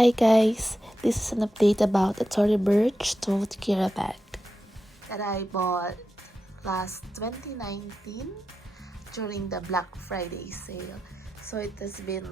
Hi guys, this is an update about the Tory Burch Tote bag that I bought last 2019 during the Black Friday sale. So it has been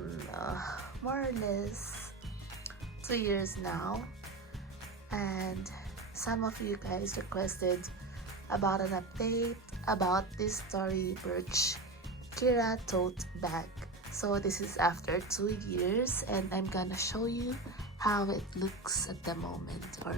more or less 2 years now, and some of you guys requested about an update about this Tory Burch Tote bag. So this is after 2 years, and I'm gonna show you how it looks at the moment, or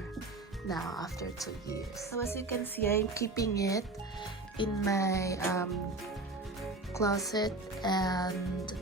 now after 2 years. So as you can see, I'm keeping it in my closet, and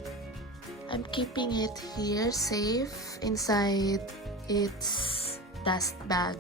I'm keeping it here safe inside its dust bag.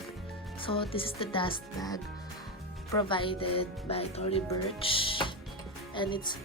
So this is the dust bag provided by Tory Burch, and it's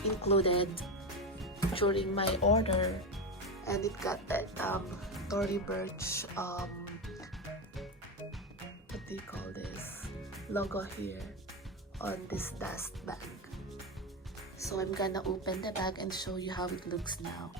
included during my order, and it got that Tory Burch what do you call this, logo here on this dust bag. So I'm gonna open the bag and show you how it looks now.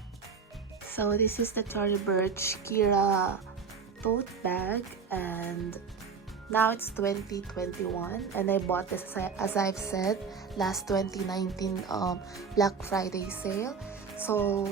So this is the Tory Burch tote bag, and now it's 2021, and I bought this, as I've said, last 2019 Black Friday sale. So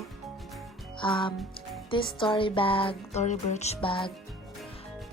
this Tory Burch bag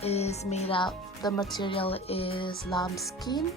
is made out, the material is lambskin,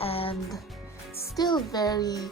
and it's still very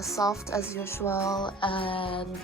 soft as usual, and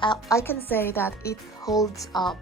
I can say that it holds up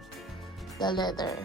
the leather.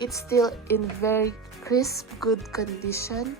It's still in very crisp, good condition.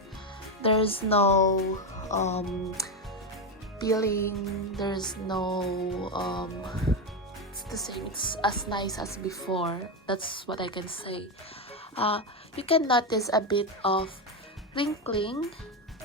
There's no peeling, there's no it's the same, it's as nice as before. That's what I can say. You can notice a bit of wrinkling,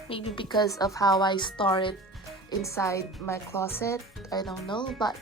maybe because of how I store it inside my closet, I don't know, but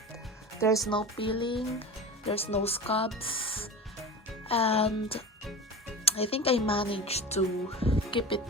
there's no peeling, there's no scabs, and I think I managed to keep it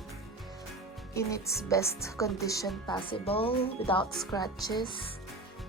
in its best condition possible without scratches.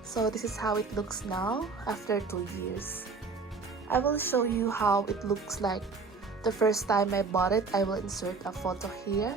So this is how it looks now after 2 years. I will show you how it looks like the first time I bought it. I will insert a photo here.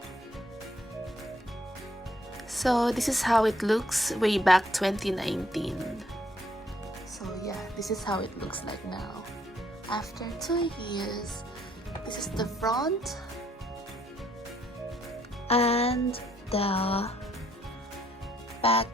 So this is how it looks way back 2019. So yeah, this is how it looks like now after 2 years. This is the front and the back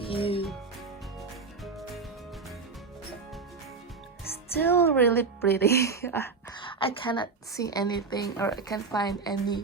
view. Still really pretty. I cannot see anything, or I can't find any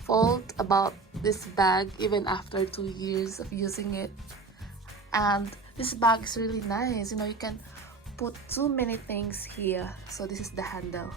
fault about this bag even after 2 years of using it. And this bag is really nice, you know, you can put too many things here. So this is the handle,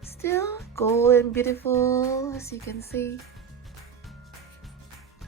still gold and beautiful, as you can see.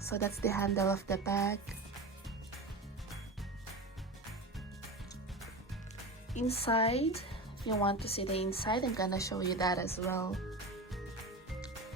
So that's the handle of the bag. Inside, if you want to see the inside, I'm gonna show you that as well.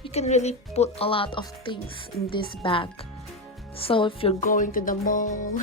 You can really put a lot of things in this bag. So if you're going to the mall,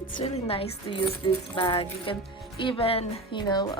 it's really nice to use this bag. You can even, you know,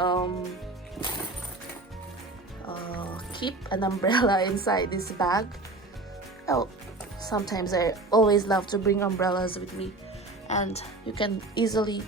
keep an umbrella inside this bag. Oh, sometimes I always love to bring umbrellas with me, and you can easily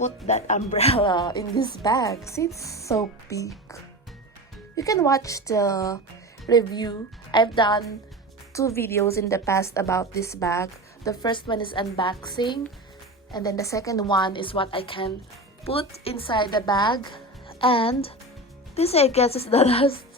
put that umbrella in this bag. See, it's so big. You can watch the review. I've done 2 videos in the past about this bag. The first one is unboxing, and then the second one is what I can put inside the bag. And this, I guess, is the last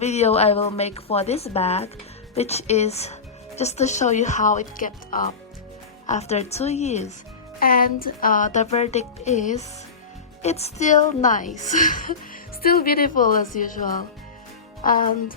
video I will make for this bag, which is just to show you how it kept up after 2 years. And the verdict is, it's still nice. Still beautiful as usual, and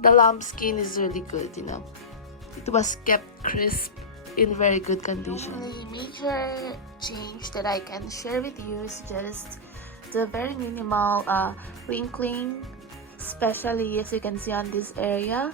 the lambskin is really good, you know. It was kept crisp, in very good condition. The only major change that I can share with you is just the very minimal wrinkling, especially as you can see on this area,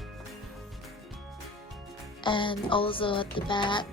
and also at the back.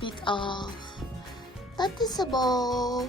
bit of noticeable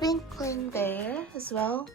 wrinkling there as well,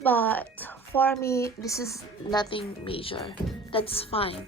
but for me this is nothing major. That's fine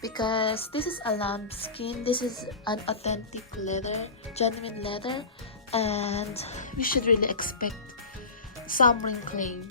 because this is a lamb skin, this is an authentic leather, genuine leather, and we should really expect some wrinkling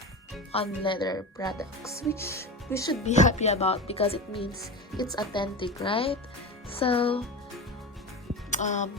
on leather products, which we should be happy about because it means it's authentic, right? So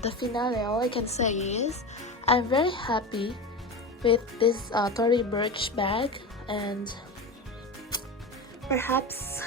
the finale, all I can say is I'm very happy with this Tory Burch bag, and perhaps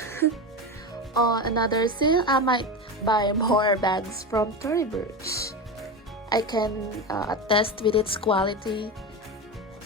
on another sale I might buy more bags from Tory Burch. I can attest with its quality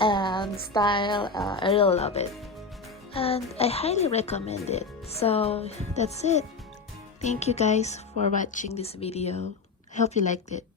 and style. I really love it and I highly recommend it. So that's it. Thank you guys for watching this video. I hope you liked it.